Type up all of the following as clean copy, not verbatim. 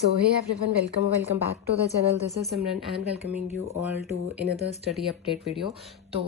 So hey everyone, welcome back to the channel. This is Simran and welcoming you all to another study update video. तो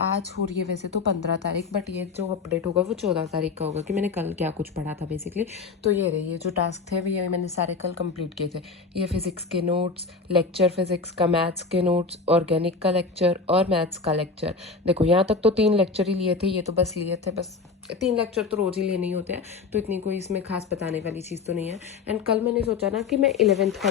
आज हो रही है वैसे तो 15 तारीख, बट ये जो अपडेट होगा वो 14 तारीख का होगा कि मैंने कल क्या कुछ पढ़ा था बेसिकली। तो ये रही, ये जो टास्क थे ये मैंने सारे कल कंप्लीट किए थे। ये फिज़िक्स के नोट्स, लेक्चर फिज़िक्स का, मैथ्स के नोट्स, ऑर्गेनिक का लेक्चर और मैथ्स का लेक्चर। देखो यहाँ तक तो 3 लेक्चर ही लिए थे, ये तो बस लिए थे, बस 3 लेक्चर तो रोज़ ही लेने ही होते हैं, तो इतनी कोई इसमें खास बताने वाली चीज़ तो नहीं है। एंड कल मैंने सोचा ना कि मैं 11th का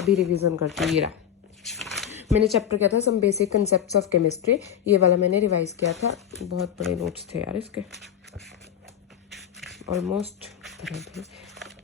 भी रिवीजन करती हूँ। ये रहा, मैंने चैप्टर किया था some basic concepts of chemistry, ये वाला मैंने रिवाइज किया था। बहुत बड़े नोट्स थे यार इसके, ऑलमोस्ट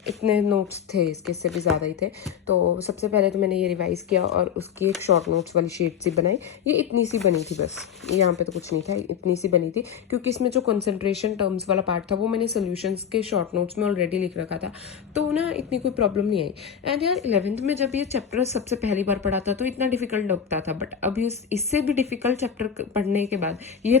इतने नोट्स थे इसके, इससे भी ज़्यादा ही थे। तो सबसे पहले तो मैंने ये रिवाइज़ किया और उसकी एक शॉर्ट नोट्स वाली शीट सी बनाई। ये इतनी सी बनी थी, बस यहाँ पे तो कुछ नहीं था, इतनी सी बनी थी, क्योंकि इसमें जो कंसंट्रेशन टर्म्स वाला पार्ट था वो मैंने सोल्यूशंस के शॉर्ट नोट्स में ऑलरेडी लिख रखा था, तो ना इतनी कोई प्रॉब्लम नहीं आई। एंड यार 11th में जब ये चैप्टर सबसे पहली बार पढ़ा था तो इतना डिफिकल्ट लगता था, बट अभी इससे भी डिफिकल्ट चैप्टर पढ़ने के बाद ये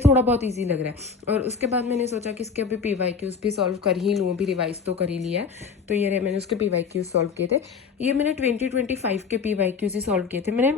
थोड़ा बहुत ईजी लग रहा है। और उसके बाद मैंने सोचा कि इसके अभी PYQs भी सॉल्व कर ही लूँ, अभी रिवाइज तो कर ही लिया है। तो ये रहे, मैंने उसके PYQs सॉल्व किए थे। ये मैंने 2025 के PYQs ही सॉल्व किए थे। मैंने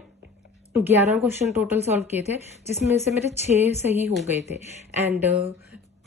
11 क्वेश्चन टोटल सॉल्व किए थे, जिसमें से मेरे 6 सही हो गए थे। एंड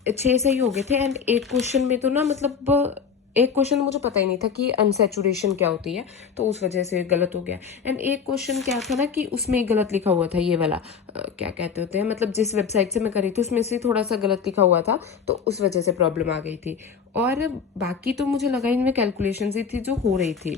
6 सही हो गए थे। एंड एक क्वेश्चन में तो ना, मतलब एक क्वेश्चन मुझे पता ही नहीं था कि अनसैचुरेशन क्या होती है, तो उस वजह से गलत हो गया। एंड एक क्वेश्चन क्या था ना कि उसमें एक गलत लिखा हुआ था, ये वाला क्या कहते होते हैं, मतलब जिस वेबसाइट से मैं करी थी उसमें से थोड़ा सा गलत लिखा हुआ था, तो उस वजह से प्रॉब्लम आ गई थी। और बाकी तो मुझे लगा इनमें कैलकुलेशन ही थी जो हो रही थी,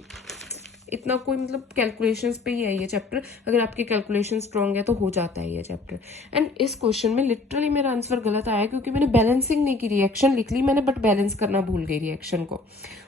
इतना कोई मतलब कैलकुलेशंस पे ही है ये चैप्टर। अगर आपकी कैलकुलेशन स्ट्रॉन्ग है तो हो जाता है ये चैप्टर। एंड इस क्वेश्चन में लिटरली मेरा आंसर गलत आया, क्योंकि मैंने बैलेंसिंग नहीं की, रिएक्शन लिख ली मैंने बट बैलेंस करना भूल गई रिएक्शन को,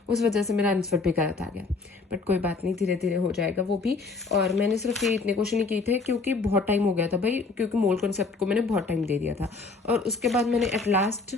उस वजह से मेरा आंसर भी गलत आ गया। बट कोई बात नहीं, धीरे धीरे हो जाएगा वो भी। और मैंने सिर्फ ये इतने क्वेश्चन ही किए थे क्योंकि बहुत टाइम हो गया था भाई, क्योंकि मोल कॉन्सेप्ट को मैंने बहुत टाइम दे दिया था। और उसके बाद मैंने एट लास्ट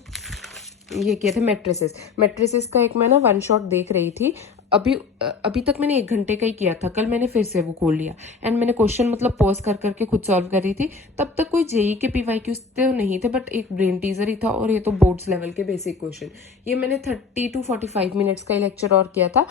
ये किया था मैट्रिसेस का एक मैं ना 1 शॉट देख रही थी। अभी तक मैंने 1 घंटे का ही किया था, कल मैंने फिर से वो खोल लिया। एंड मैंने क्वेश्चन मतलब पॉज कर करके खुद सॉल्व कर रही थी। तब तक कोई जेई के PYQs तो नहीं थे, बट एक ब्रेन टीजर ही था, और ये तो बोर्ड्स लेवल के बेसिक क्वेश्चन। ये मैंने 30 to 45 मिनट्स का ही लेक्चर और किया था,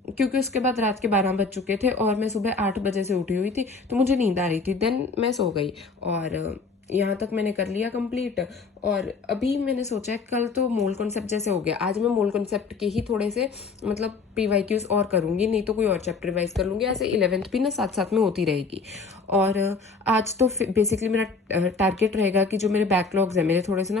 क्योंकि उसके बाद रात के 12 बज चुके थे और मैं सुबह 8 बजे से उठी हुई थी, तो मुझे नींद आ रही थी। देन मैं सो गई और यहाँ तक मैंने कर लिया कंप्लीट। और अभी मैंने सोचा है कल तो मोल कॉन्सेप्ट जैसे हो गया, आज मैं मोल कॉन्सेप्ट के ही थोड़े से मतलब PYQs और करूँगी, नहीं तो कोई और चैप्टर रिवाइज कर लूँगी। ऐसे 11th भी ना साथ साथ में होती रहेगी। और आज तो बेसिकली मेरा टारगेट रहेगा कि जो मेरे बैकलॉग्स हैं, मेरे थोड़े से ना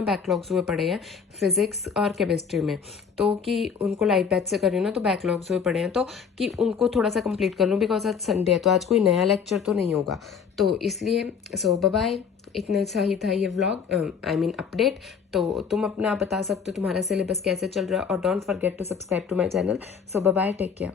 बैकलॉग्स हुए पड़े हैं फिजिक्स और केमिस्ट्री में, तो कि उनको लाइव बैच से कर रही हूँ ना, तो बैकलॉग्स हुए पड़े हैं, तो कि उनको थोड़ा सा कंप्लीट कर लूँ, बिकॉज आज संडे है तो आज कोई नया लेक्चर तो नहीं होगा, तो इसलिए सो बाय। इतना सा ही था ये व्लॉग, आई मीन अपडेट। तो तुम अपना बता सकते हो तुम्हारा सिलेबस कैसे चल रहा है, और don't forget to subscribe to my channel. So bye, take care.